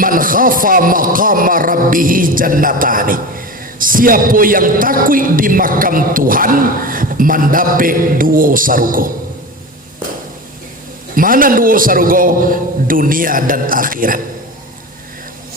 man khafa maqama rabbih jannatani. Siapa yang takut di makam Tuhan mendapat dua sarugo. Mana dua sarugo? Dunia dan akhirat.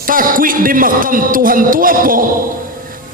Takut di makam Tuhan tu apa?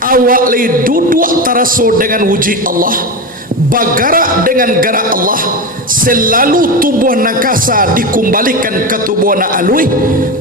Awak li duduk taraso dengan wujud Allah, bergerak dengan gerak Allah, selalu tubuh nakasa dikembalikan ke tubuh nak alui,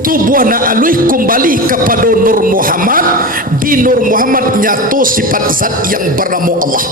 tubuh nak alui kembali kepada Nur Muhammad. Di Nur Muhammad nyatu sifat zat yang bernama Allah,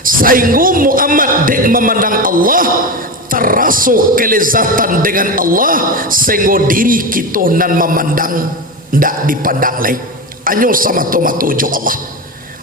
sehingga Muhammad dek memandang Allah, terasa kelezatan dengan Allah, sehingga diri kita nan memandang ndak dipandang lain, hanya sama tuju Allah.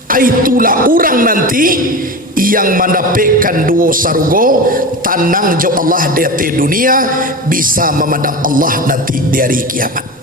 Itulah orang nanti yang mendapatkan dua sarugo, tanang jo Allah di atas dunia, bisa memandang Allah nanti di hari kiamat.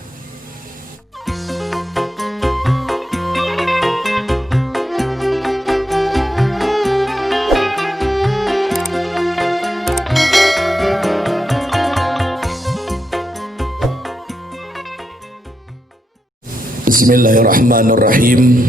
Bismillahirrahmanirrahim.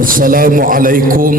Assalamualaikum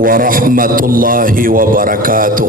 warahmatullahi wabarakatuh.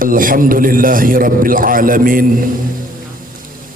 Alhamdulillahi rabbil alamin,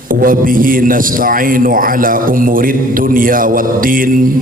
wa bihi nasta'inu ala umurid dunya wad din,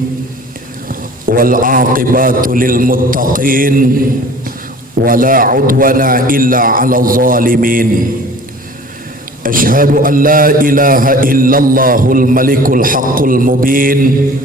wal aqibatu lil muttaqin, wala udwana illa ala zalimin. Ashhadu an la ilaha illallahul malikul haqqul mubin,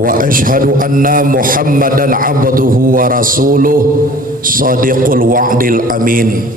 wa ashhadu anna muhammadan abduhu wa rasuluh sadiqul wa'dil amin.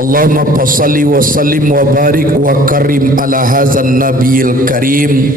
Allahumma salli wa sallim wa barik wa karim ala hazan nabiyil karim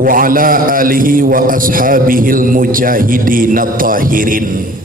wa ala alihi wa ashabihil mujahidin at-tahirin.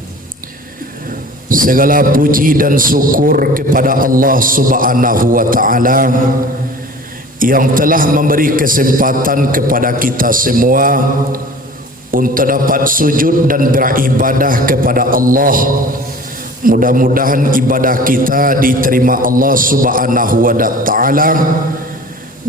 Segala puji dan syukur kepada Allah Subhanahu wa ta'ala yang telah memberi kesempatan kepada kita semua untuk dapat sujud dan beribadah kepada Allah. Mudah-mudahan ibadah kita diterima Allah Subhanahu wa ta'ala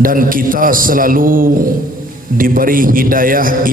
dan kita selalu diberi hidayah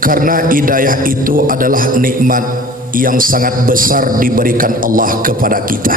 karena hidayah itu adalah nikmat yang sangat besar diberikan Allah kepada kita.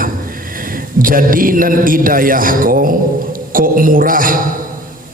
Jadi nan hidayah kok murah,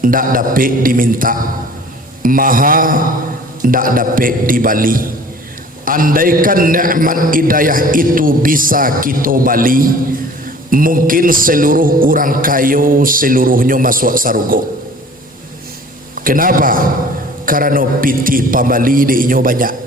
ndak dapat diminta, maha ndak dapat dibali. Andaikan nikmat hidayah itu bisa kita bali, mungkin seluruh orang kaya seluruhnya masuk sarugo. Kenapa? Karena pitih pambali diinyo banyak.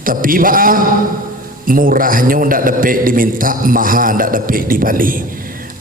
Tapi murahnya ndak dapat diminta, maha ndak dapat dibali.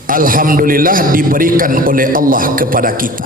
Alhamdulillah diberikan oleh Allah kepada kita.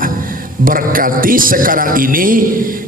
Berkati sekarang ini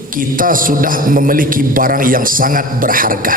kita sudah memiliki barang yang sangat berharga.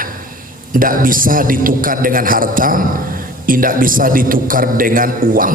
Ndak bisa ditukar dengan harta, ndak bisa ditukar dengan uang.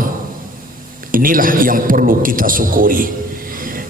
Inilah yang perlu kita syukuri.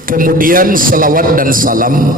Kemudian salawat dan salam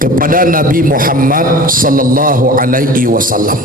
kepada Nabi Muhammad sallallahu alaihi wasallam.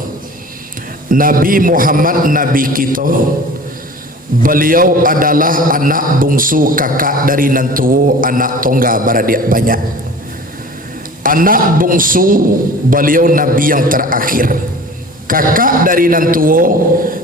Nabi Muhammad nabi kita, beliau adalah anak bungsu kakak dari nantu anak tongga beradik banyak. Anak bungsu beliau nabi yang terakhir, kakak dari nantu,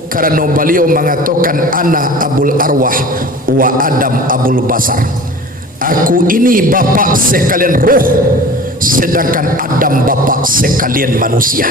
karena beliau mengatakan ana abul arwah wa Adam abul basar. Aku ini bapak sekalian roh, sedangkan Adam bapak sekalian manusia.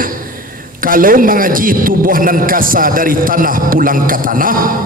Kalau mengaji tubuh nan kasa dari tanah pulang ke tanah,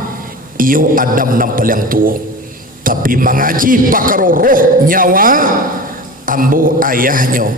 iyo Adam nampal yang tua. Tapi mengaji pakar roh nyawa, ambo ayahnya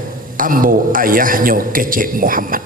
kecek Muhammad.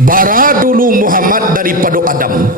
Bara dulu Muhammad daripada Adam.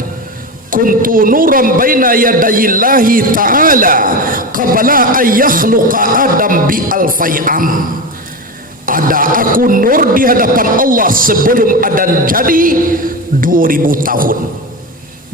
Kuntu nuram baina yadayillahi ta'ala qabla an yakhluqa Adam bi alfai am. Ada aku nur di hadapan Allah sebelum Adam jadi 2000 tahun.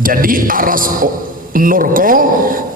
Jadi aras nur ko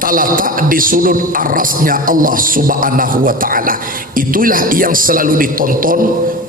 talatak di sudut arasnya Allah Subhanahu wa ta'ala. Itulah yang selalu ditonton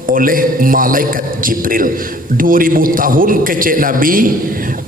oleh malaikat Jibril. 2000 tahun kecil Nabi,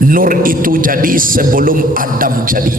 nur itu jadi sebelum Adam jadi.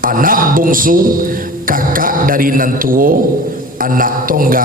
Anak bungsu, kakak dari nantuo, anak tongga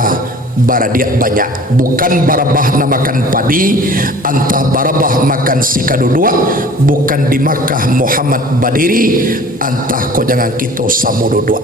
baradia banyak. Bukan barabah namakan padi, antah barabah makan sikadu dua. Bukan di Makkah Muhammad Badiri, antah kau jangan kita samudu dua.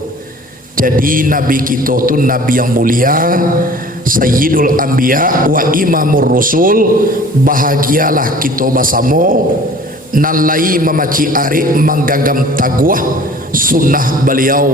Jadi Nabi kita tu Nabi yang mulia, Sayyidul Anbiya wa Imamur Rasul. Bahagialah kita bersama nalai memaci arik mengganggam taguah sunnah beliau.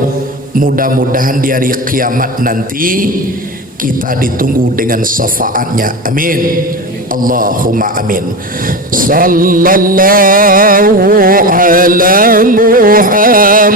Mudah-mudahan di hari kiamat nanti kita ditunggu dengan syafaatnya. Amin. Allahumma amin. Sallallahu ala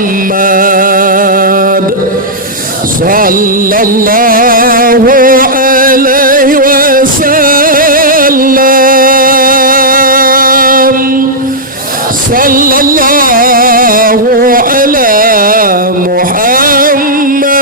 Muhammad, sallallahu alaihi wasallam, sallallahu ala Muhammad,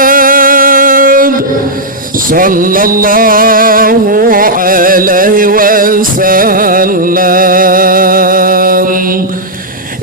sallallahu alaihi wasallam.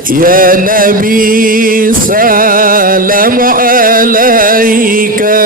Ya Nabi salam alaika,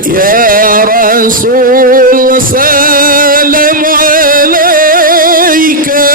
ya Rasul salam alaika,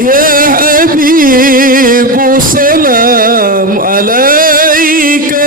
ya Habibu salam alaika,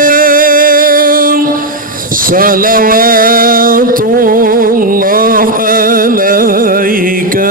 salawatullah alaika.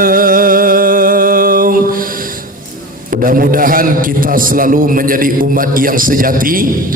Mudah-mudahan kita selalu menjadi umat yang sejati,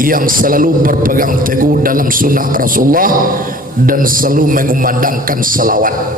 yang selalu berpegang teguh dalam sunnah Rasulullah dan selalu mengumandangkan salawat.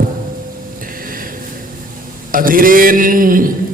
Hadirin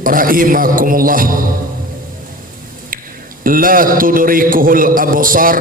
rahimakumullah, la tudrikuhul absar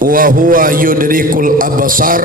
wa huwa yudrikul absar.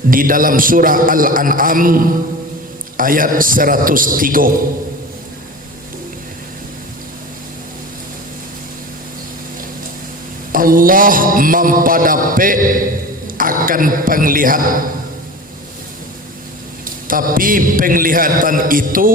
Di dalam surah Al-An'am ayat 103. Allah mempadape akan penglihat, tapi penglihatan itu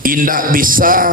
tidak bisa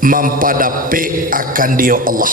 mempadape akan dia Allah.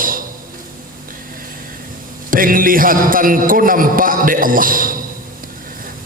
Penglihatan ko nampak de Allah,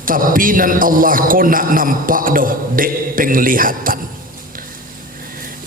tapi nan Allah ko nak nampak doh de penglihatan.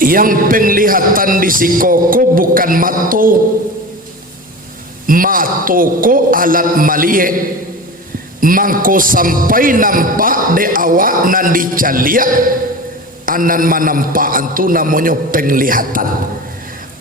Yang penglihatan di sikoko bukan mato, mato ko alat malie, mangko sampai nampak de awak nan dicalia anan manampak antu namanya penglihatan.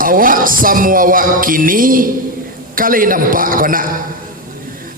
Awak semua awak kini kali nampak kena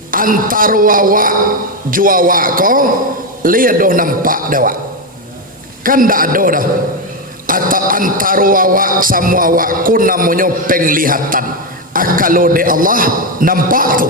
antar awak juawa ko lihat doh nampak dawak kan dak ada dah. Atau antara awak sama awak ku namanya penglihatan. Kalau de Allah nampak tu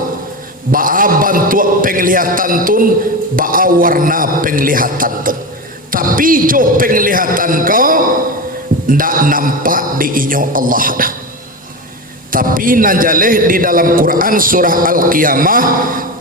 ba'a bantu penglihatan tun, ba'a warna penglihatan tun. Tapi jo penglihatan kau ndak nampak di inyo Allah dah. Tapi najaleh di dalam Quran surah Al-Qiyamah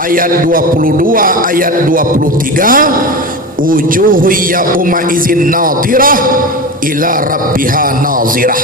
ayat 22 ayat 23, wujuhu yauma izin nadhirah ila rabbiha nazirah.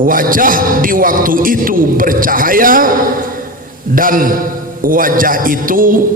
Wajah di waktu itu bercahaya dan wajah itu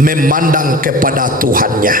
memandang kepada Tuhannya.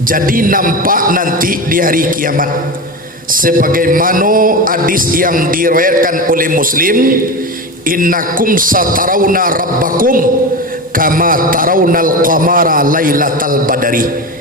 Jadi nampak nanti di hari kiamat, sebagaimana hadis yang diriwayatkan oleh Muslim, innakum satarawna rabbakum kama tarawnal qamara lailatal badari.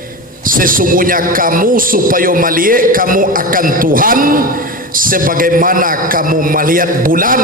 Sesungguhnya kamu supaya melihat kamu akan Tuhan sebagaimana kamu melihat bulan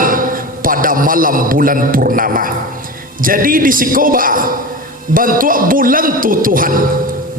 pada malam bulan purnama. Jadi di sikoba bantu bulan tu Tuhan,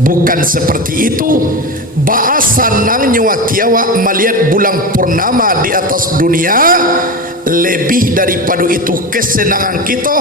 bukan seperti itu. Bahasa nang nyawatiawa melihat bulan purnama di atas dunia, lebih daripada itu kesenangan kita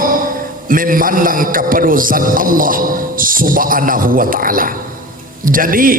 memandang kepada zat Allah subhanahu wa ta'ala. Jadi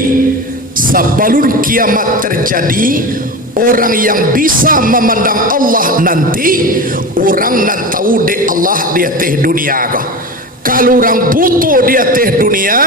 sebelum kiamat terjadi, orang yang bisa memandang Allah nanti, orang nan tahu de Allah dia teh dunia kah. Kalau orang butuh dia teh dunia,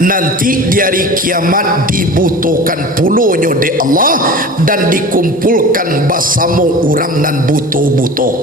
nanti di hari kiamat dibutuhkan puluhnya de Allah dan dikumpulkan bersama orang nan butuh-butuh.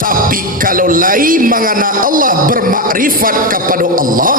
Tapi kalau lain mengana Allah bermakrifat kepada Allah,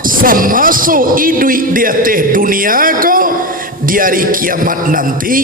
semasuk idui dia teh dunia kau, di hari kiamat nanti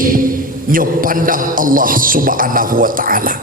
nyo pandang Allah subhanahu wa ta'ala.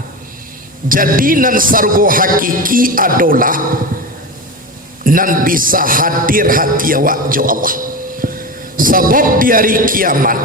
Jadi nan sargo hakiki adalah nan bisa hadir hati awak jo Allah. Sebab di hari kiamat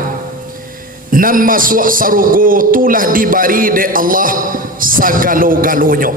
nan masuk sargo tulah dibari de Allah sagalo-galonyo.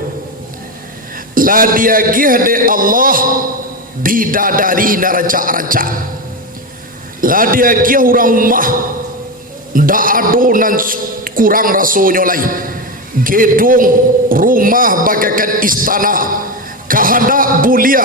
La dia gih de Allah bidadari naraja-raja. La dia gih orang rumah ndak ada nan kurang rasonya lain. Gedung rumah bagaikan istana, kahada bulia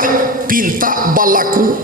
pinta balaku,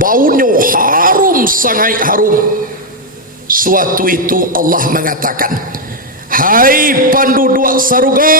baunya harum sangat harum. Suatu itu Allah mengatakan, hai penduduk surga,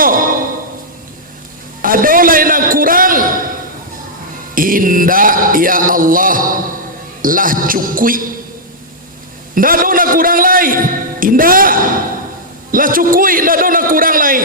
ada lain yang kurang? Indah ya Allah, lah cukui. Ndak ada nak kurang lain. Indah lah cukui, ndak ada nak kurang lain.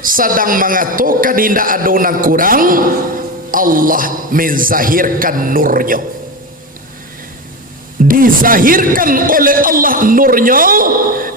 Sedang mengatakan indah ada nak kurang, Allah menzahirkan nurnya. Dizahirkan oleh Allah nurnya,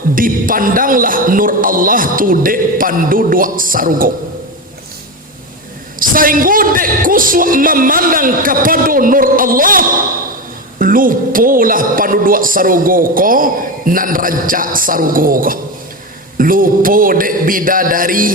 dipandanglah nur Allah tu dek penduduk surga. Sehingga dek kusuk memandang kepada nur Allah, lupalah penduduk surga ko nan raja surga ko. Lupa dek bidadari,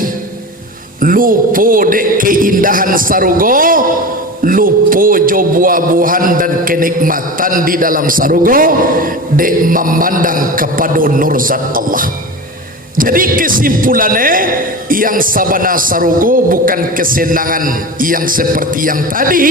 lupa dek keindahan surga, lupa jo buah-buahan dan kenikmatan di dalam surga, dek memandang kepada nur zat Allah. Jadi kesimpulannya, yang sabana surga bukan kesenangan yang seperti yang tadi,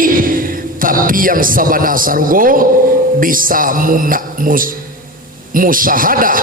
tapi yang sabana surga bisa musyahadah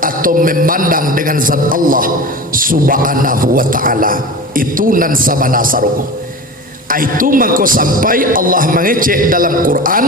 atau memandang dengan zat Allah subhanahu wa ta'ala. Itu nan sabana surga. Itu maka sampai Allah mengecek dalam Quran,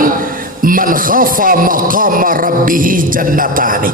man khafa maqama rabbih jannatani.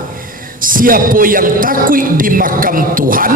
Siapa yang takut di makam Tuhan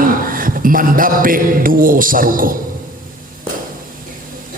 mendapat dua surga.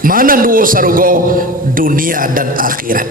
Mana dua surga? Dunia dan akhirat.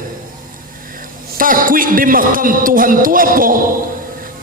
Takut di makam Tuhan tu apa?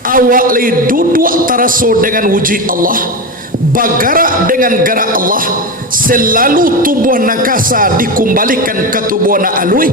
Awak lay duduk teraso dengan wujud Allah, bergerak dengan gerak Allah, selalu tubuh nakasa dikembalikan ke tubuh na alui,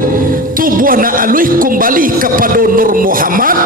tubuh na alui kembali kepada Nur Muhammad.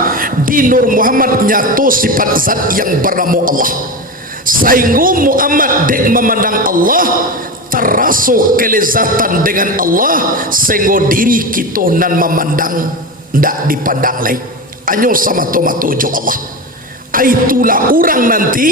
Di Nur Muhammad nyatu sifat zat yang bernama Allah. Sehingga Muhammad dek memandang Allah, terasa kelezatan dengan Allah, sehingga diri kita nan memandang ndak dipandang lain, hanya sama tomato Allah. Itulah orang nanti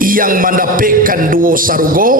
yang mendapatkan dua surga,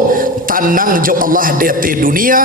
tanang jo Allah di atas dunia,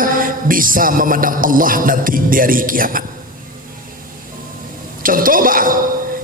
bisa memandang Allah nanti di hari kiamat. Contoh bah,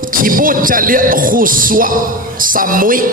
cibo calia khuswa samui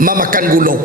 memakan gulung.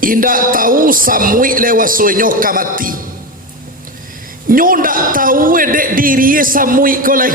Indak tahu samui lewat suenyo kamati. Nyo ndak tahu dek diri samui kolai.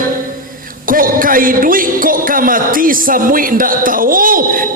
Kok kaidui kok kamati samui ndak tahu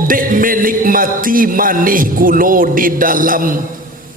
dek menikmati manih gulo di dalam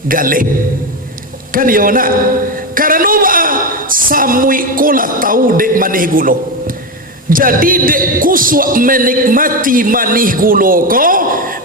galeh. Kan ya nak? Karena apa? Samui kola tahu dek manih gulo. Jadi dek kusuk menikmati manih gulo ko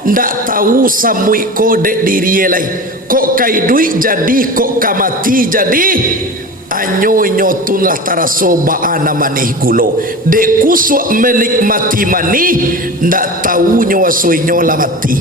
ndak tahu samui ko dek diri lai. Kok kaidui jadi kok kamati jadi anyo tunlah taraso baana manih gulo. Dek kusuk menikmati manih ndak tahu nyawa suinyo la mati.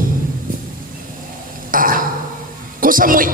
Ko samui.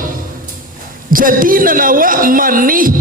Jadi nanawa manih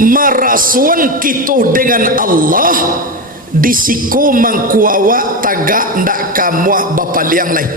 marasuan kita dengan Allah disiko mangkuawa tagak ndak kamuah bapaliang lain.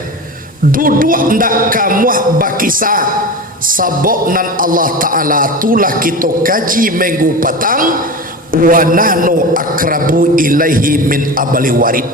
Duduk ndak kamuah bakisah. Sabab nan Allah Ta'ala tulah kita kaji minggu petang, wa nahnu akrabu ilaihi min abali warid.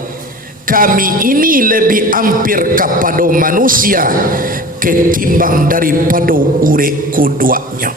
kami ini lebih hampir kepada manusia ketimbang daripada urek kuduanya.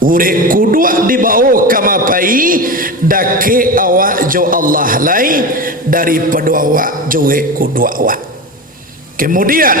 Urek kudua dibawa kamapai dake awak jo Allah lain daripada awak jo urek kudua awak. Kemudian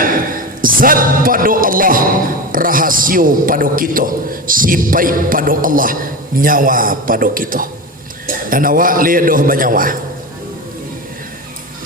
zat pada Allah rahasio pada kita, sifat pada Allah nyawa pada kita. Dan awak lihat doh banyawa.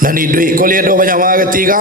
Dan duit kau lihat doh banyawa ketiga.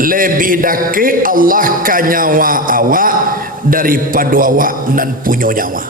Lebih dake Allah ka nyawa awak daripada awak nan punya nyawa.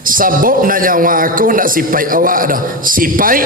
Sebab na nyawa aku nak sifat awak dah sifat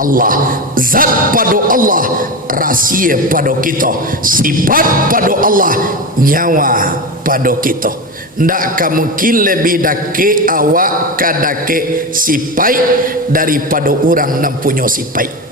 Allah. Zat pada Allah rahsia pada kita, sifat pada Allah nyawa pada kita. Ndak mungkin lebih dake awak kadake sifat daripada orang nan punya sifat.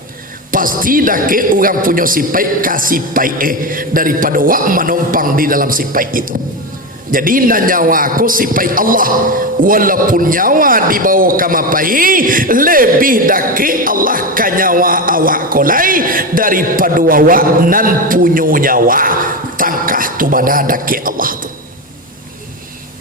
Pasti dake orang punya sifat kasih sifat daripada wak menumpang di dalam sifat itu. Jadi nyawa aku sifat Allah, walaupun nyawa dibawa kamapai lebih dake Allah ka nyawa awak kolai daripada awak nan punya nyawa. Tangkah tu mana dake Allah tu.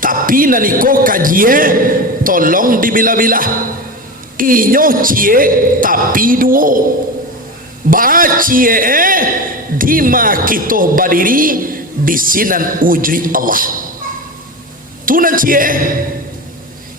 Tapi naniko kajie tolong dibilah-bilah. Inyo cie tapi duo. Bacie dima kita badiri di sinan ujri Allah. Tunan cie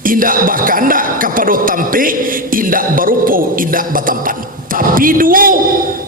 indak bakanda kepada tampe indak barupo indak batampan. Tapi duo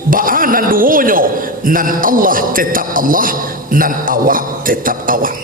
baanan duonyo nan Allah tetap Allah nan awak tetap awak.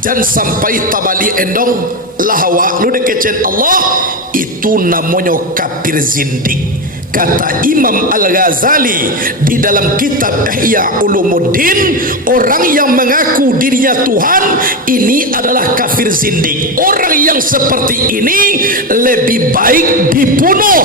Jangan sampai tabali endong lahawa lu dekecen Allah itu namanya kafir zindik. Kata Imam Al-Ghazali di dalam kitab Ihya Ulumuddin, orang yang mengaku dirinya Tuhan ini adalah kafir zindik. Orang yang seperti ini lebih baik dibunuh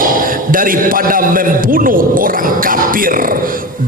daripada membunuh orang kafir 200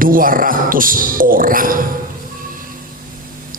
orang.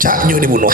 Caknyo dibunuh.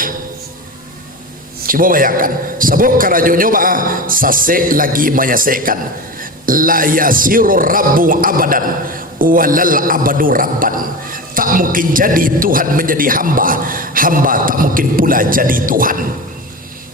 Coba bayangkan, sebab karajonyo ba sase lagi menyasekan. La yasiru rabbu abadan walal abadu rabban. Tak mungkin jadi Tuhan menjadi hamba, hamba tak mungkin pula jadi Tuhan.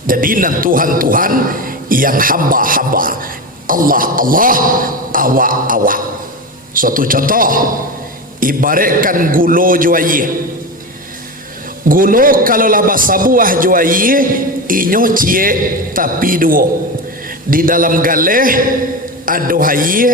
Jadi nan Tuhan yang hamba-hamba, Allah awak awak. Suatu contoh, ibaratkan gulo juaye. Gulo kalau laba sabuah juaye inyo cie tapi duo. Di dalam galeh ado haye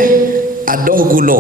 ado gulo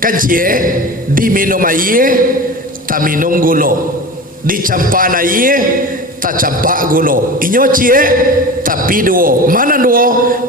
kan cie di minum aye ta minum gulo, di campan aye ta campak gulo. Inyo cie tapi duo. Mana duo?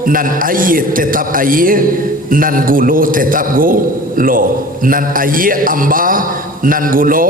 Nan aye tetap aye, nan gulo tetap gulo. Nan aye amba, nan gulo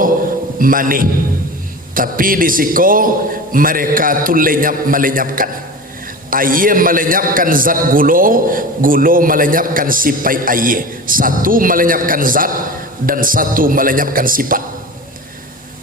manih. Tapi di siko mereka tu melenyapkan. Aye melenyapkan zat gulo, gulo melenyapkan sifat aye. Satu melenyapkan zat dan satu melenyapkan sifat.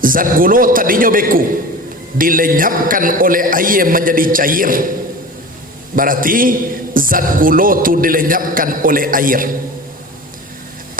Zat gulo tadinya beku, dilenyapkan oleh aye menjadi cair. Berarti zat gulo tu dilenyapkan oleh air.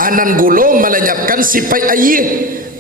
Anan gulo melenyapkan sifat aye.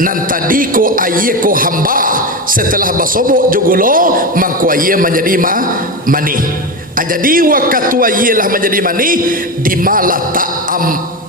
Nan tadi ko aye ko hamba setelah basobok jogulo mangko aye menjadi manih. Jadi waktu aye lah menjadi manih di malata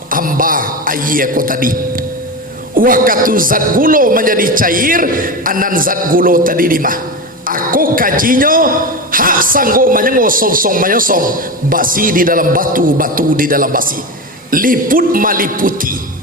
hamba aye ko tadi. Waktu zat gulo menjadi cair anan zat gulo tadi di mah. Aku kajinya hak sanggo manyengo song manyosong basi di dalam batu di dalam basi. Liput maliputi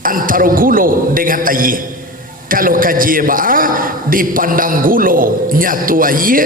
antara gulo dengan aye. Kalau kaji ba'a dipandang gulo nyatu aye,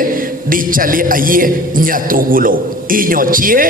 dicali aye nyatu gulo. Inyo cie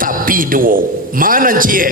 tapi duo. Mana cie?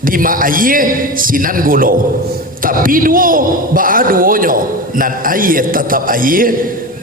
Dima aye sinan gulo. Tapi duo ba'a duonyo. Nan aye tetap aye,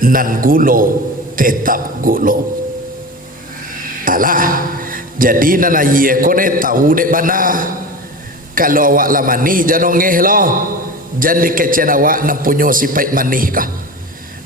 nan gulo tetap gulo. Alah. Jadi nan aye kone tahu dek mana. Kalau awak lah manih jangan ngeh lah. Jangan dikecen awak nak punya sifat manih kah.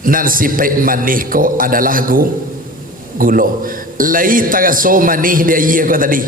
Nan sifat manih ko adalah gulo. Lai tagaso manih dia iya ko tadi.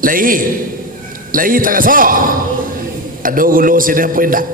Lai Lai tak so. Ada gulo sini apa indah?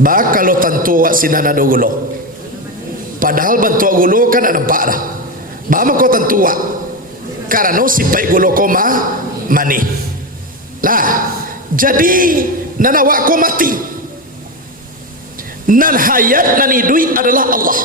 Ba kalau tentu wak sinan ada gulo. Padahal bentuk gulo kan ada nampak dah. Ba kau tentu wak. Karena sipai gulo koma mani. Lah, jadi nan awak ko mati. Nan hayat nan hidup adalah Allah.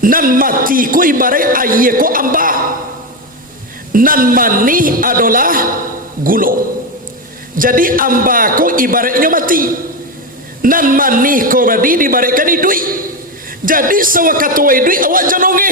Nan mati ko ibarat aye ko amba. Nan mani adalah gulo. Jadi amba ko ibaratnya mati. Nan mani ko berarti dibaratkan hidup. Jadi sewaktu hidup awak janonge.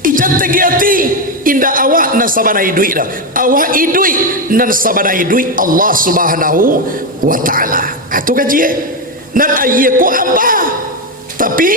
Ijat tegiati indah awak nan sabana hidup dah. Awak hidup nan sabana hidup Allah Subhanahu wa taala. Itu kaji nan aye ko amba. Tapi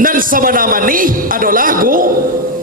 nan sabana mani adalah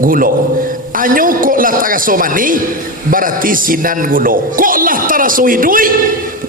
gulo. Anyo kok lah taraso mani berarti sinan gulo. Kok lah taraso hidui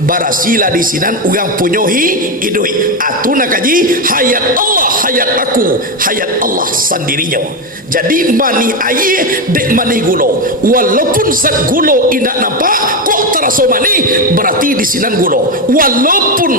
barasila di sinan orang punyohi hidui. Atu nak kaji hayat Allah, hayat aku, hayat Allah sendirinya. Jadi mani aye dek mani gulo. Walaupun zat gulo indak nampak, kok taraso mani berarti di sinan gulo. Walaupun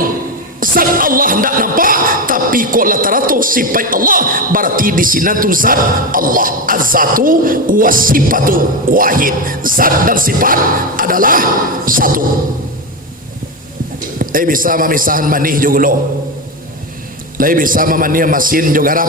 zat Allah tidak nampak, tapi kok latarato sifat Allah berarti di sini tu zat Allah. Az-zatu wasifatu wahid. Zat dan sifat adalah satu. Lai bisa memisahan manih jo gulo. Lai bisa memanian masin jo garam.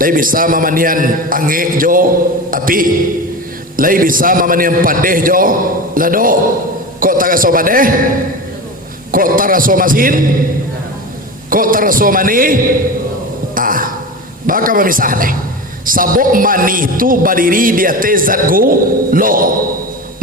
Lai bisa memanian angin jo api. Lai bisa memanian padeh jo lado. Kok tagaso padeh? Kok taraso masin? Kok taraso mani? Baka memisah nih. Sabok mani itu berdiri di atas zat gulo.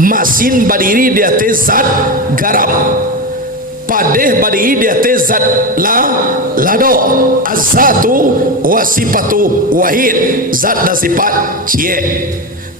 Masin berdiri di atas zat garam. Padeh berdiri di atas zat lado. Az-zatu wasifatu wahid. Zat dan sifat cie.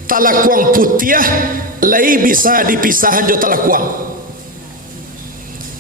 Talakuang putih lai bisa dipisahkan jo talakuang.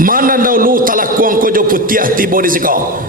Mana dahulu talakuang kojo putih tibo di siko.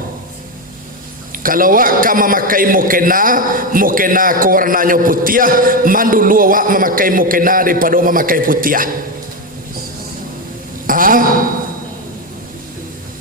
Kalau wak ka memakai mukena ko warnanya putih, mandulu wak memakai mukena daripada memakai putih.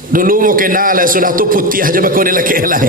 Dulu mukena lah sudah tu putih aja bako dilaki lah.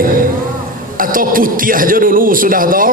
Atau putih aja dulu sudah do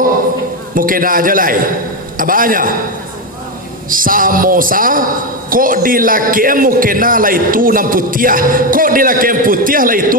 mukena aja lah. Abanya samosa kok dilaki mukena lah itu nam putih, kok dilaki putih lah itu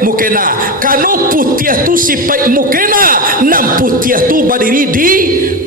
mukena. Kalau putih tu sifat mukena, nam putih tu berdiri di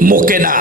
mukena.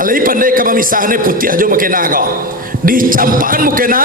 Alai pandai kama misalnya putih aja mukena kau. Dicampakkan mukena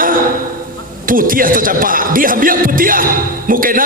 putih tercampak, diambil putih mukena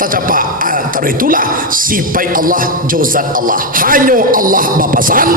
tercampak. Antara itulah sifat Allah jozat Allah. Hanya Allah bapasan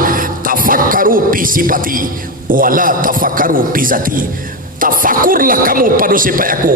tafakkaru fi sifati wala tafakkaru fi zati. Tafakurlah kamu pada sifat aku,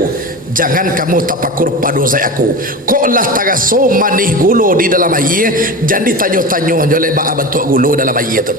jangan kamu tafakur pada zat aku. Kok lah tagaso manih gulo di dalam air, jangan ditanya-tanya joleh ba bentuk gulo dalam air tu.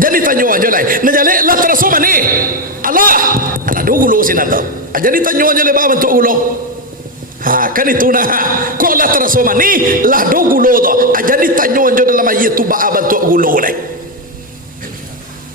Jangan ditanya aja lah. Nah jale lah teraso manih. Allah do gulo sinan tu. Jadi ditanya aja le ba bentuk gulo. Kan itu nah. Kok lah teraso manih lah do gulo tu. Jadi ditanya aja dalam air tu ba bentuk gulo lah.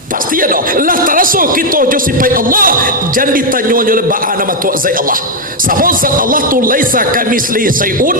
Pasti ada lah taraso kita jo sifat Allah, jangan ditanya oleh ba nama tu zat Allah. Sebab zat Allah tu laisa kamisli syai'un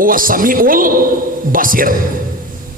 wa samiul basir.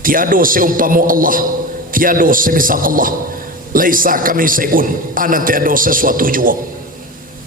Tiada seumpama Allah, tiada semisal Allah. Laisa kamisli syai'un, ana tiada sesuatu jua.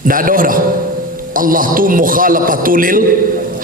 Dah ada dah. Allah tu mukhalafatul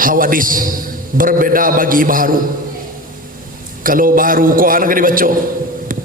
hawadis, berbeda bagi baharu. Kalau baharu ko ana kena baca.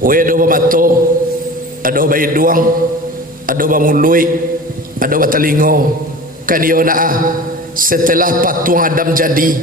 We do bato, ada bayi duang, ada bamului, ada batalingo. Kan dia nak setelah patung Adam jadi,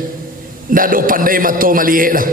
dah do pandai mato maliek dah.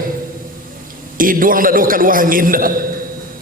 Iduang dah do keluar angin dah.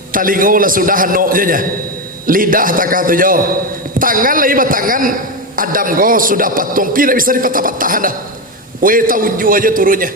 Talingo lah sudah hanok je nya. Lidah tak kata jauh. Tangan lagi batangan Adam go sudah patung pi tak bisa dipatah-patah dah. We tahu aja turunnya.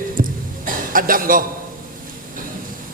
Adam go.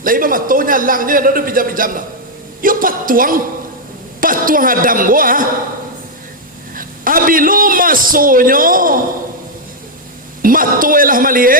Lagi matonya langnya dah pijam-pijam dah. Yo patuang Adam gua abilu masonyo matoelah malie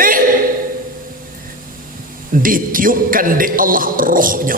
ditiupkan di Allah rohnya.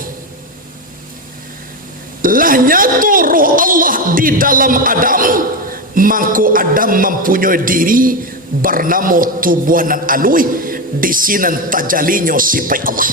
lah nyatu roh Allah di dalam Adam, maka Adam mempunyai diri bernama tubuhanan alui di sinan tajalinyo sifat Allah.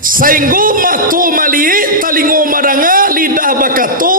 Sainggo matu malie talingo maranga lidah bakato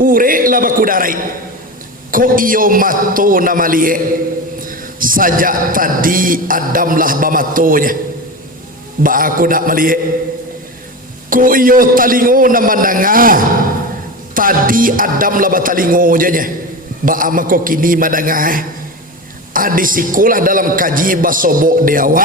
ure labakudarai. Ko iyo matu na malie sajak tadi Adam lah bamatonya ba aku nak malie. Ko iyo talingo na mandanga tadi Adam lah batalingo janya ba amako kini mandanga adi sekolah dalam kaji basobok dewa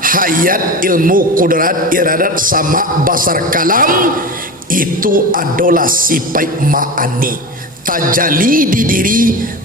hayat ilmu kudrat iradat sama basar kalam itu adalah sifat ma'ani tajali di diri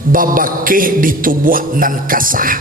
babakeh di tubuh nan kasah.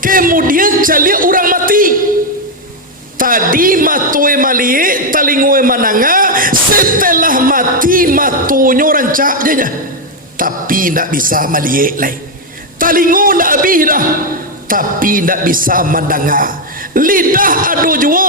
Kemudian cali orang mati tadi matoe malie talingoe mananga, setelah mati matonyo rancak janya tapi tak bisa malie lai, talingo nak habis dah tapi tak bisa mendengar, lidah ada jua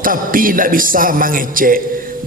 tapi tak bisa mengecek,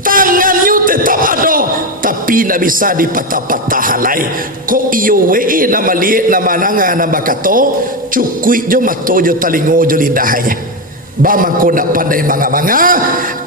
tangannya tetap ada tapi tak bisa dipatah-patah halai. Ko iyo we nama liek nama nanga nama kato cukui jo mato jo talingo jo lidahnya bama ko nak pandai manga-manga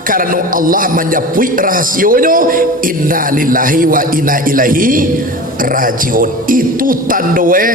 karena Allah menyapui rahasionyo inna lillahi wa inna ilaihi rajiun. Itu tandoe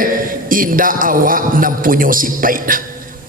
indah awak nampunyo sifat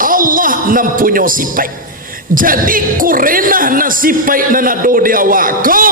Allah nampunyo sifat. Jadi kurena nasifat nanado di awak ko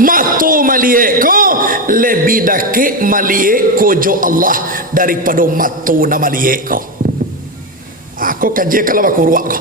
mato malie ko lebih dake malie ko jo Allah daripada mato na malie ko. Aku kaji kalau aku ruak ko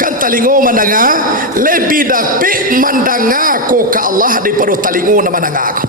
kan talingo mandanga lebih dapik mandanga ko ke Allah daripada talingo na mandanga ko.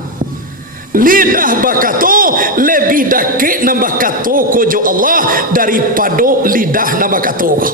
Lidah bakato lebih dake na bakato ko jo Allah daripada lidah na bakato ko.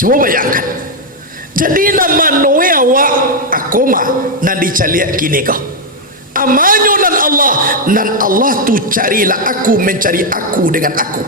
Cuba bayangkan. Jadi nama noe awak aku mah nan dicaliak kini ko. Amanyo nan Allah tu carilah aku mencari aku dengan aku.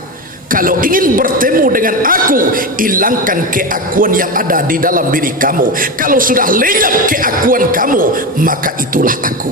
Kalau ingin bertemu dengan aku, hilangkan keakuan yang ada di dalam diri kamu. Kalau sudah lenyap keakuan kamu, maka itulah aku.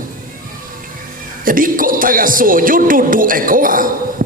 Jadi kok tagaso duduk eko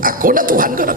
aku nak Tuhan kau.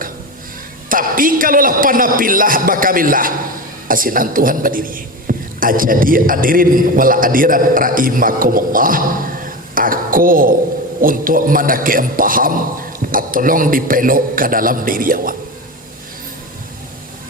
Tapi kalau lah panapillah bakabillah asinan Tuhan berdiri. Jadi hadirin wala hadirat rahimakumullah, aku untuk mana yang paham tolong dipelok ke dalam diri awak.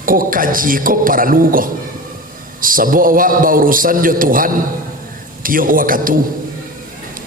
Ko kaji ko para lugo sebab awak berurusan jo Tuhan tio wakatu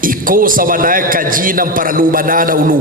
iko sabanaya kaji nam para lubana dahulu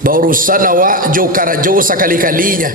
berurusan awak jo karajo sekali-kalinya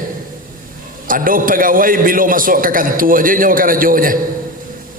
ada pegawai bila masuk ke kantor aja nyawa karajonya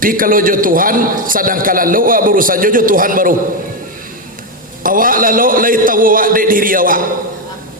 pi kalau jo Tuhan sadang kala lo awak berurusan jo Tuhan baru awak lalu lai tahu awak dek diri awak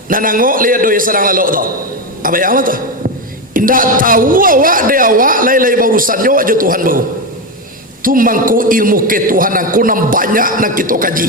nanangok lihat doya sadang lalu tu apa yang lah tu indak tahu awak de awak lai berurusan jo aja Tuhan baru tu mangko ilmu ketuhanan ku nam banyak nak kita kaji,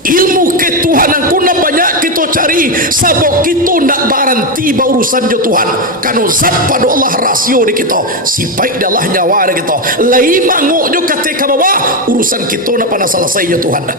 ilmu ketuhanan ku nam banyak kita cari sabok kita nak baranti berurusan jo Tuhan kanu zat pada Allah rasio di kita sifat Allah nyawa di kita lai mangok jo ketika bawah urusan kita nak pada selesai jo Tuhan dah.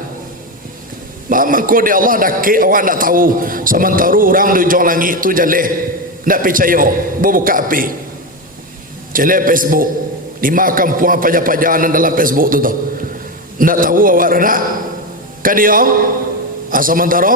Mangko de Allah dah ke awak nak tahu sementara orang di jauh langit tu jaleh nak percaya buka api jelek Facebook dimakan puan pajak-pajanan dalam Facebook tu nak tahu awak nak kan dia sementara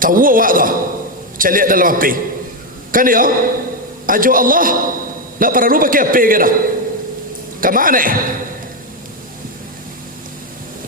tahu awak tu jelek dalam api kan dia ajo Allah nak perlu pakai api ke dah ke mana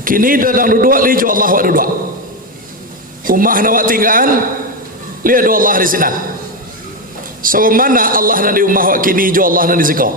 kini dalam duduk li jo Allah awak duduk rumah nak tinggal lihat do Allah di sini. So mana Allah nanti umah wak kini jo Allah nanti zikau.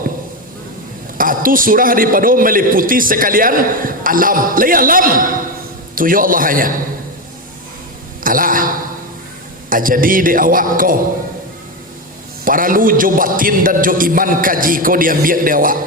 Tu surah daripada meliputi sekalian alam. Lai alam tu yo Allah hanya. Allah. Jadi di awak kau para lu jo batin dan jo iman kaji kau diambil di awak.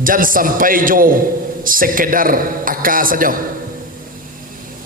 Jangan sampai jo sekedar akal saja.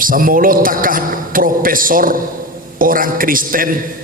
Samolo takah profesor orang Kristen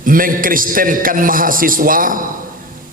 mengkristenkan mahasiswa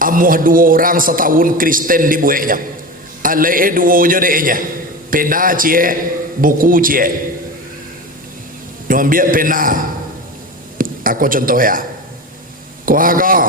amuh 2 orang setahun Kristen di bueknya. Alai 2 je deknya. Pena cie, buku cie. Nyambil pena. Aku contoh ya. Kuah kau.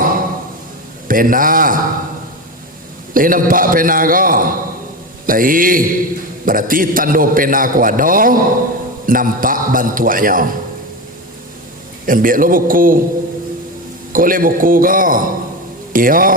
Pena. Lai nampak pena kau. Lai. Berarti tanda pena ku ada. Nampak bantuannya. Ambil lo buku. Kau le buku kau. Iya.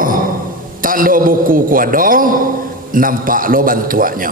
Tanda buku ku ada. Nampak lo bantuannya.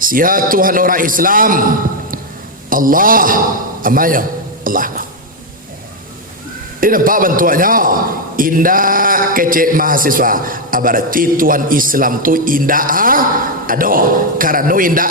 Sia Tuhan orang Islam. Allah. Amanya. Allah. Ini nampak bantuannya. Indah kecek mahasiswa. Berarti Tuhan Islam tu indah ada. Karena indah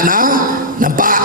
nampak.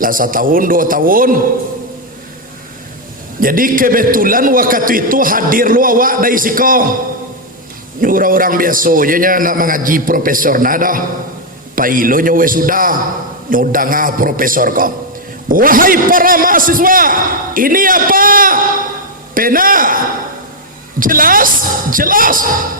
Lah 1 tahun 2 tahun. Jadi kebetulan waktu itu hadir lu awak dari siko. Orang-orang biasa je nak mengaji profesor nada. Pailo nyawe sudah nyodanga profesor kau. Wahai para mahasiswa, ini apa? Pena. Jelas.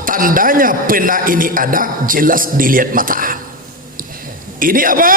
Tandanya pena ini ada, jelas dilihat mata. Ini apa?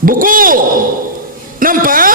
Buku. Nampak.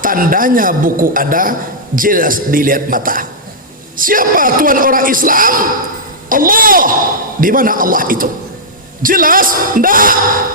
Tandanya buku ada, jelas dilihat mata. Siapa Tuhan orang Islam? Allah. Di mana Allah itu? Jelas? Enggak.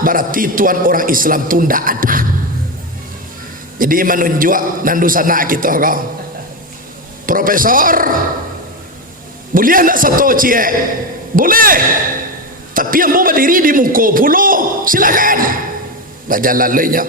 Berarti Tuhan orang Islam itu enggak ada. Jadi menunjuk nandu sana kita kau. Profesor, boleh enggak satu cie? Boleh. Tapi yang mau berdiri di muka pula, silakan. Baca lalainya.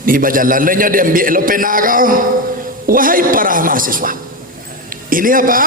Di baca lalainya dia ambil lo pena kau. Wahai para mahasiswa, ini apa?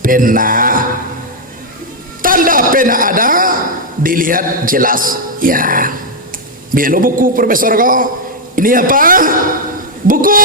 Pena. Tanda pena ada, dilihat jelas. Ya. Biar lo buku profesor kau. Ini apa? Buku.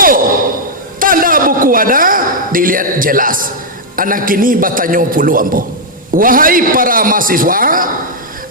Tanda buku ada, dilihat jelas. Anak ini bertanya puluh ambo. Wahai para mahasiswa,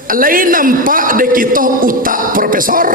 lain nampak de kita utak profesor.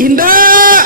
Indah.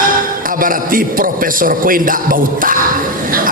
Berarti profesor ku indah bauta.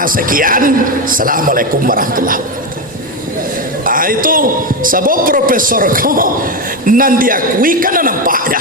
Sekian. Assalamualaikum warahmatullahi wabarakatuh. Itu sebab profesor kau nan diakui kan nampaknya.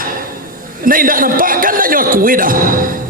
Nah indah nampak kan nak nyakui dah.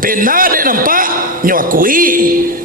Pena dia nampak nyakui.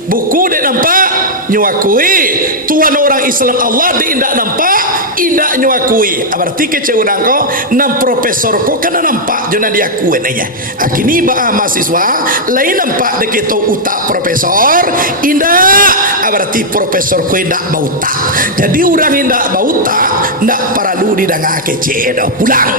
Buku dia nampak nyakui. Tuhan orang Islam Allah dia indah nampak indah nyakui. Berarti kecil orang kau nam profesor kau kan nampak jangan diakui nanya. Kini bah mahasiswa lain nampak dia kita utak profesor indah. Berarti profesor kau indah bauta. Jadi orang indah bauta ndak perlu didanga kecil dah pulang.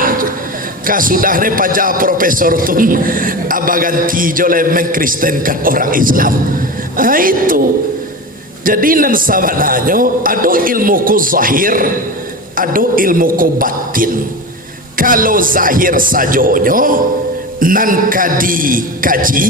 Kasudah ne pajak profesor tu abaganti jole mengkristenkan orang Islam. Itu. Jadi nan sabananya ada ilmu ku zahir, ada ilmu ku batin. Kalau zahir sajonyo nan kadi kaji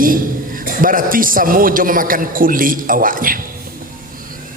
berarti samo jo memakan kuli awaknya.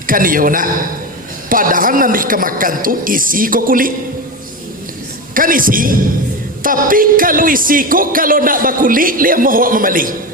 Kan iya nak. Padahal nan dikemakan tu isi ko kuli. Kan isi. Tapi kalau isi ko kalau nak bakuli dia mahu membeli.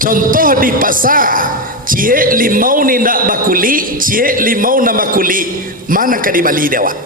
Contoh di pasar, cie limau ni nak bakuli, cie limau nak bakuli, mana ka di bali dia wak?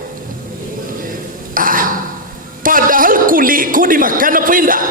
Padahal kuli ko dimakan apa indak?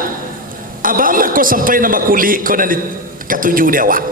Abang ko sampai nak bakuli ko nak katuju dia wak.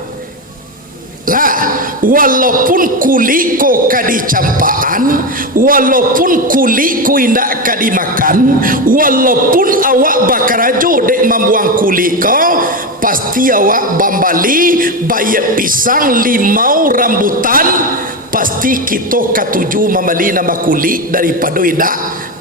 Lah, walaupun kulit ko kadi campaan, walaupun kulit ko indak kadi makan, walaupun awak bakarajo dek membuang kulit ko, pasti awak bambali bayar pisang, limau, rambutan, pasti kita katuju membeli nama kulit daripada indak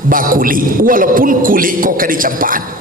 bakuli, walaupun kulit ko kadi campaan.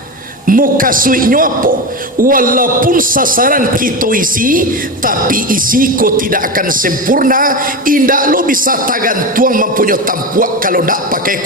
Muka suiknya apa? Walaupun sasaran kita isi, tapi isi ko tidak akan sempurna. Indak lo bisa tagan tuang mempunyai tampuak kalau nak pakai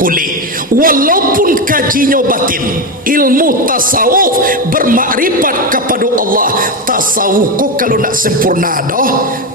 kulit. Walaupun kajinya batin, ilmu tasawuf bermakrifat kepada Allah, tasawuf ko kalau nak sempurna dah.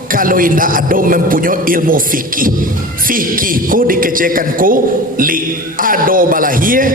Kalau indak ada mempunyai ilmu fikih, fikih ko dikecilkan ko li ado balahie,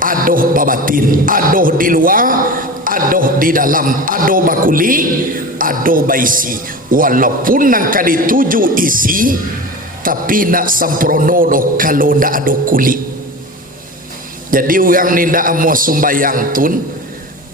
adoh babatin, adoh di luar, adoh di dalam, adoh bakuli, ado baisi walaupun nang kadi tuju isi tapi nak sempurna do kalau ndak ada kulit. Jadi orang ni ndak amu sumbayang tun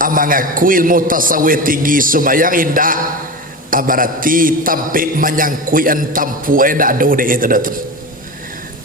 amangaku ilmu tasawuf tinggi sumbayang indak berarti tampe menyangkuian tampu ndak ada de itu dah tu.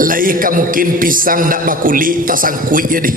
Lai ka mungkin pisang ndak bakuli tasangkui jadi.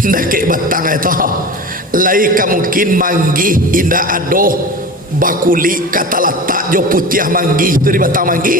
Ndak ke batang itu. Lai ka mungkin manggi indak ada bakuli kata letak jo putih manggi itu di batang manggi.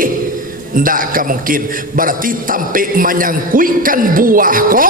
Ndak ka mungkin berarti tampe menyangkuikan buah ko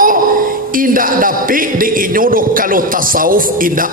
indak dapat diinyodo kalau tasawuf indak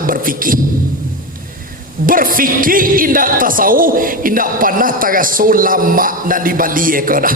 berfikir indak tasawuf indak pernah tagaso lama na di Bali ko dah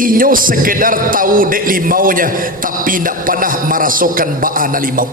inyo sekedar tahu dek limaunya tapi indak pernah merasakan baana limau.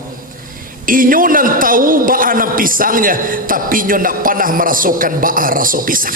Inyo nan tahu baana pisangnya tapi inyo ndak pernah merasakan baa rasa pisang.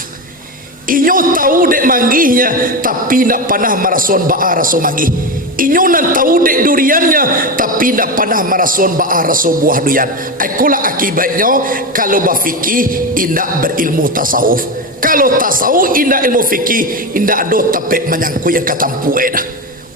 Inyo tahu dek manggihnya tapi tidak pernah merasakan baa rasa manggih. Inyo nan tahu dek duriannya tapi tidak pernah merasakan baa rasa buah durian. Itulah akibatnya kalau berfikir indak berilmu tasawuf. Kalau tasawuf indak ilmu fikih indak ada tapi menyangkui yang katampu dah.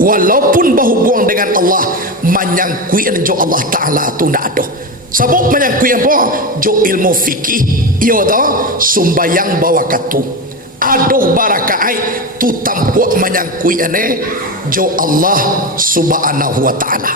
Walaupun berhubung dengan Allah menyangkui jo Allah Taala tu ndak ada. Sebab menyangkui apa? Jo ilmu fikih ia dah sumbayang bawa katu. Aduh barakai tu tampuk menyangkui ane jo Allah Subhanahu wa taala.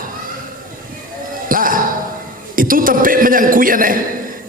Lah itu tempat menyangkui ane.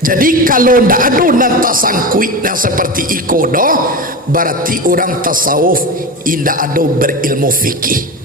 Jadi kalau ndak ada nak tasangkui yang seperti ikodo berarti orang tasawuf indak ada berilmu fikih.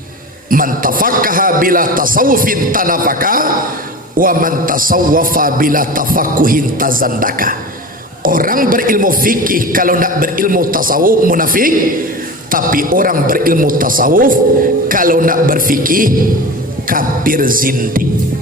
Man tafaqaha bila tasawufin tanafaka wa man tasawwafa bila tafaqquhin tazandaka. Orang berilmu fikih kalau nak berilmu tasawuf munafik, tapi orang berilmu tasawuf kalau nak berfikih kafir zindik.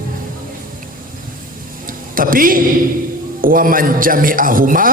Tapi wa man jami'ahuma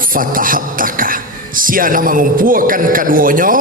fatahattaka. Siapa mengumpulkan keduanya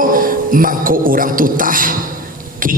maka orang tu tahqiq.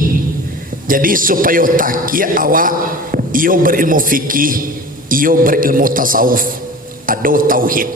Jadi supaya tahqiq awak iyo berilmu fikih, iyo berilmu tasawuf. Ada tauhid.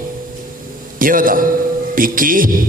Ya tak? Fikih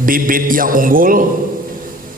bibit yang unggul,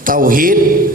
tauhid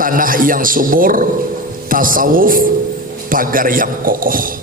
tanah yang subur, tasawuf pagar yang kokoh.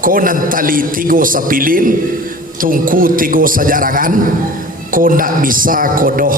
Konan tali tigo sapilin, tungku tigo sajarangan, ko nak bisa kodoh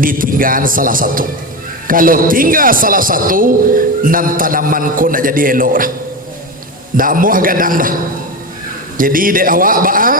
ditinggal salah satu. Kalau tinggal salah satu, nan tanaman ko nak jadi elok dah. Dak muah gadang dah. Jadi dek awak ba'a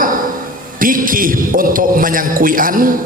fikih untuk menyangkuian,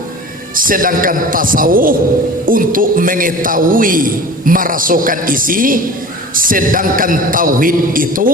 sedangkan tasawuf untuk mengetahui merasakan isi, sedangkan tauhid itu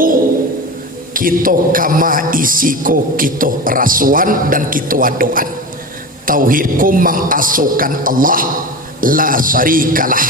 kita kama isi ko kita rasuan dan kita wadoan. Tauhid ku mengasukan Allah la syarikalah,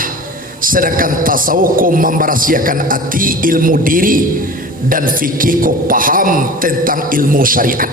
sedangkan tasawuf ku memberahasiakan hati ilmu diri dan fikih ko paham tentang ilmu syariat.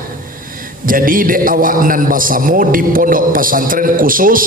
Jadi de awak nan basamo di pondok pesantren khusus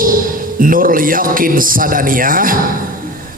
Nurul Yakin Sadaniyah,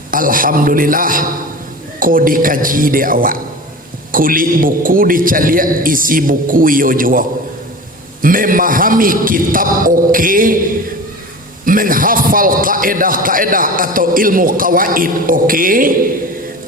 alhamdulillah ko dikaji de awak. Kulit buku dicaliak isi buku yo jua. Memahami kitab okey, menghafal kaedah-kaedah atau ilmu kawaid okey.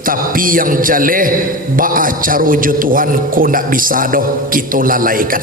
Tapi yang jaleh ba'a caruju Tuhan ko nak bisa doh kita lalaikan.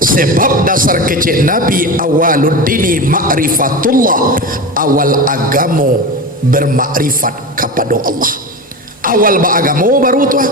Sebab dasar kecil Nabi awaluddini ma'rifatullah, awal agama bermakrifat kepada Allah. Awal ba'agamo baru tuah.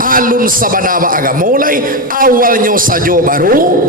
Alun sabana ba'agamo mulai awalnya saja baru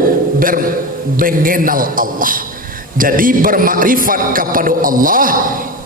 mengenal Allah. Jadi bermakrifat kepada Allah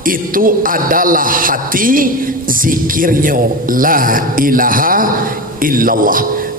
itu adalah hati zikirnya la ilaha illallah.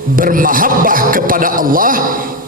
Bermahabbah kepada Allah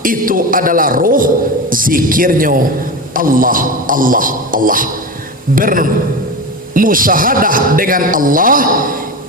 itu adalah roh zikirnya Allah Allah Allah. Bermusyahadah dengan Allah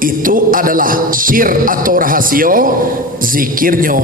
itu adalah sir atau rahasia zikirnya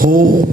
hu.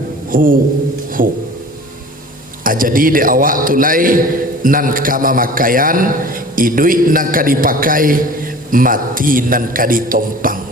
Jadi di awak tulai nan kama makayan iduit nan kadipakai mati nan kaditompang.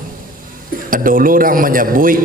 Ada orang menyebut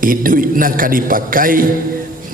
Duit nak dipakai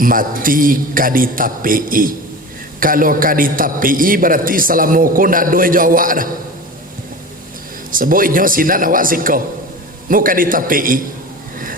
mati kaditapei. Kalau kaditapei berarti salamoko nak dua jawab dah. Sebab inyo sinan awak siko mu kaditapei.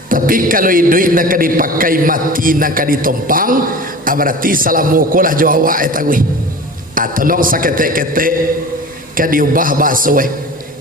Tapi kalau duit nak dipakai mati nak ditompang, berarti salamoko lah jawab etagui. Tolong saketek-ketek ka diubah bahasa we.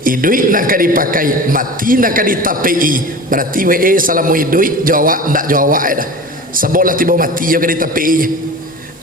Duit nak dipakai mati nak ditapei, berarti we salamu duit jawab ndak jawab dah. Sebablah tiba mati yo ka ditapei.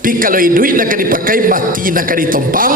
Tapi kalau duit nak dipakai mati nak ditompang,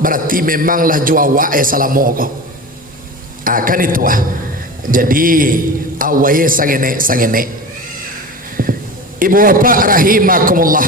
berarti memanglah jawab salamu ko. Kan itu ah. Jadi awaye sangene. Ibu bapak rahimakumullah.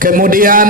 Kemudian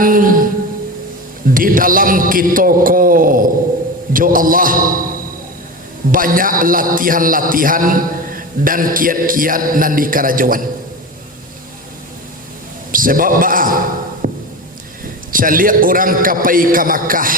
di dalam kitoko jo Allah banyak latihan-latihan dan kiat-kiat nan di karajawan. Sebab caliak orang kapai ke Makkah,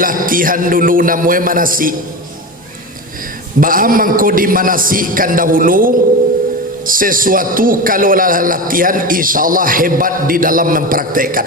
latihan dulu namanya manasi. Mangko di manasikan dahulu sesuatu, kalau latihan insyaallah hebat di dalam mempraktekkan.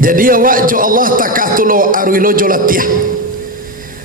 Jadi awak jo Allah takah tulo arwilo jo latihan.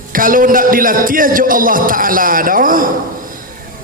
Kalau nak dilatih jo Allah Ta'ala dah,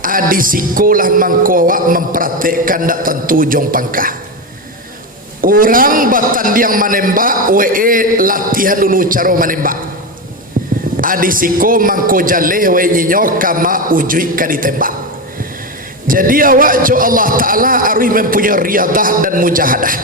adisikolah mangko awak mempraktekkan dak tentu jong pangkah. Orang batandiang menembak, latihan dulu cara menembak. Adisiko mangko jaleh nyinyo kama ujui ka ditembak. Jadi awak jo Allah Ta'ala arwih mempunyai riadah dan mujahadah.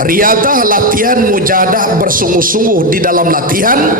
Riadah latihan, mujahadah bersungguh-sungguh di dalam latihan,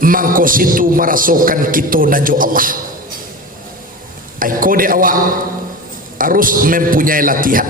mangko situ merasukan kita najo Allah. Kode awak harus mempunyai latihan.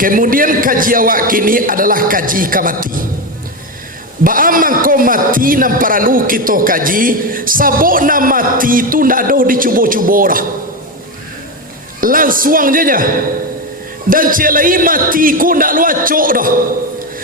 Kemudian kaji awak kini adalah kaji kamati. Mangko mati nan paralu kita kaji, sabok na mati itu ndak ada dicuba-cuba dah. Langsung je nya. Dan celai mati ku ndak luacok dah.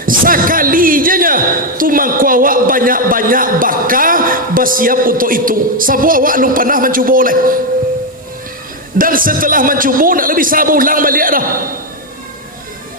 Sekali je nya tu mangko awak banyak-banyak bakal bersiap untuk itu. Sebab awak lu pernah mencuba oleh. Dan setelah mencuba nak lebih sabar ulang balik dah.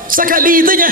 Sekali je nya.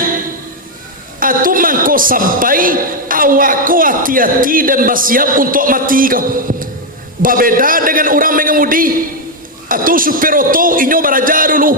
Atu mangko sampai awak ku hati-hati dan bersiap untuk mati kau. Berbeda dengan orang mengemudi. Atau supir oto inyo baraja dulu.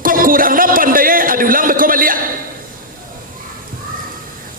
Kok kurang na pandai diulang beko balik.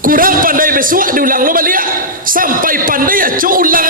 Kurang pandai besok diulang lo balik. Sampai pandai co ulang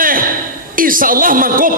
insyaallah mangko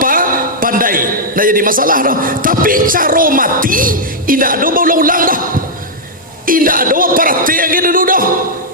pandai. Nah jadi masalah dah. Tapi cara mati indak ada ulang-ulang dah. Indak ada perhatian dulu dah.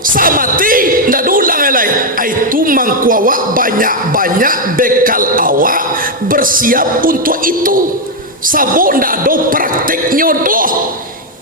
Samati ndak ulang lain. Itu mangko awak banyak-banyak bekal awak bersiap untuk itu. Sabuk ndak ada prakteknya dah.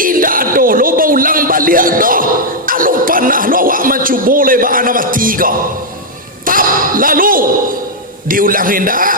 Indak ada lo ulang balik dah. Alung panah lo awak mencuba le ba ana mati ga. Tak lalu diulang indak.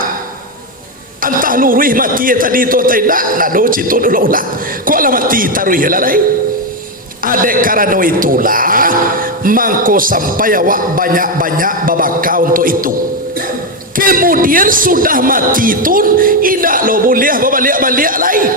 Antah luruh mati tadi tu tidak nak do citu dulu ulang. Kok lah mati taruh lah dai. Adek karena itulah mangko sampai awak banyak-banyak babaka untuk itu. Kemudian sudah mati itu indak lo boleh balik lain.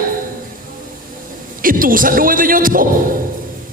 Itu satu itu nyoto.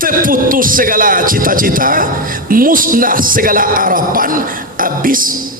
Terputus segala cita-cita, musnah segala harapan, habis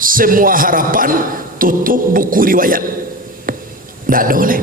semua harapan, tutup buku riwayat. Ndak boleh.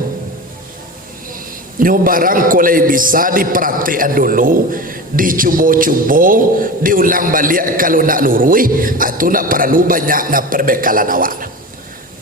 Barang kolai bisa diperhatikan dulu, dicuba-cuba, diulang balik kalau nak lurui, atau nak perlu banyak nak perbekalan awak.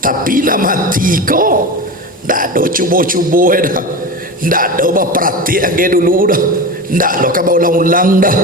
Tapi nak mati kau, ndak ada cuba-cuba dah, ndak ada perhatikan dulu dah, ndak lo kau ulang-ulang dah.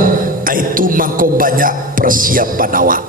Itu mangko banyak persiapan awak.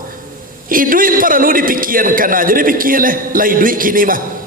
Hidup perlu dipikirkan aja, dipikirlah. Lai duit kini mah.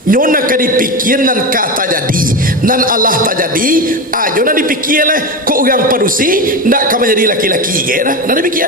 Nyona ka dipikir nan kata jadi nan Allah tak jadi nyona dipikir lah kok orang parusi nak kamu jadi laki-laki nak dipikir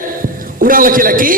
orang laki-laki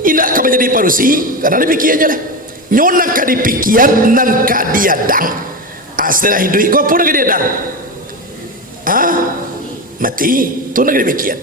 tidak kamu jadi parusi karena dipikir aja lah nyona ka dipikir nan ka diadang setelah hidup kau pun nak diadang mati tu nak dipikir.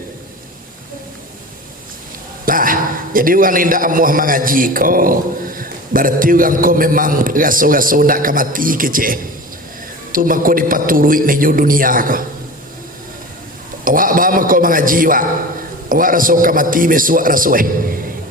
Nah jadi orang tidak amuah mengaji kau berarti orang kau memang raso-raso nak mati kece tu mako dipaturui ni dunia kau awak ba kau mengaji awak raso mati besok raso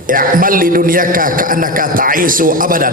ya'mal li dunyaka ka annaka ta'isu abadan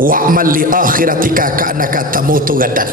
wa'mal li akhiratika ka annaka tamutu gadan.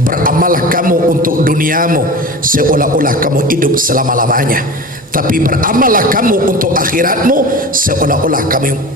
Beramallah kamu untuk duniamu seolah-olah kamu hidup selama-lamanya, tapi beramallah kamu untuk akhiratmu seolah-olah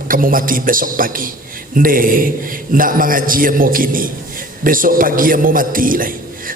kamu mati besok pagi. Nak mengaji yang mau kini besok pagi yang mau mati lah.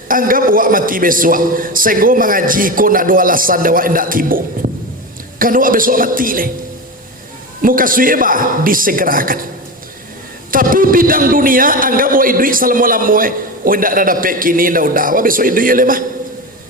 Anggap awak mati besok, sehingga mengaji kau nak dua alasan awak nak tibu kan awak besok mati lah. Muka suyeba disegerakan. Tapi bidang dunia anggap awak duit selama-lamanya. Oh ndak ada dapat kini dah udah awak besok hidup je lemah.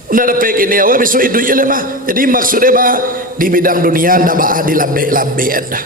Ndak dapat kini awak besok hidup je lemah. Jadi maksudnya bah di bidang dunia ndak bah dilambe-lambe anda.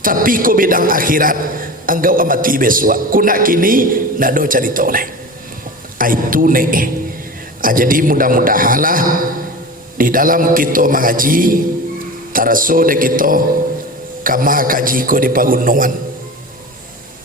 Tapi ko bidang akhirat anggap awak mati besok. Ku nak kini ndak do cari toleh. Itu nek. Jadi mudah-mudahanlah di dalam kita mengaji taraso de kita kama kaji ko di pagunungan.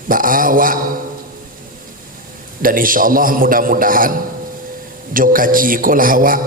Ba awak dan insyaallah mudah-mudahan jo kaji ko lah awak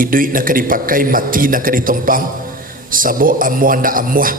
iduit nak dipakai mati nak ditumpang sabo amuan dak amuah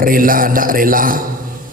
rela dak rela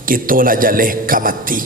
kita lah jaleh ka mati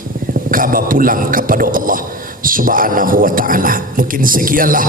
ka pulang kepada Allah Subhanahu wa taala. Mungkin sekianlah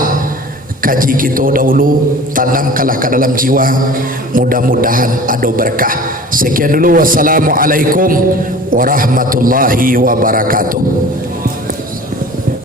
kaji kita dahulu, tanamkanlah ke dalam jiwa, mudah-mudahan ada berkah. Sekian dulu, wassalamualaikum warahmatullahi wabarakatuh.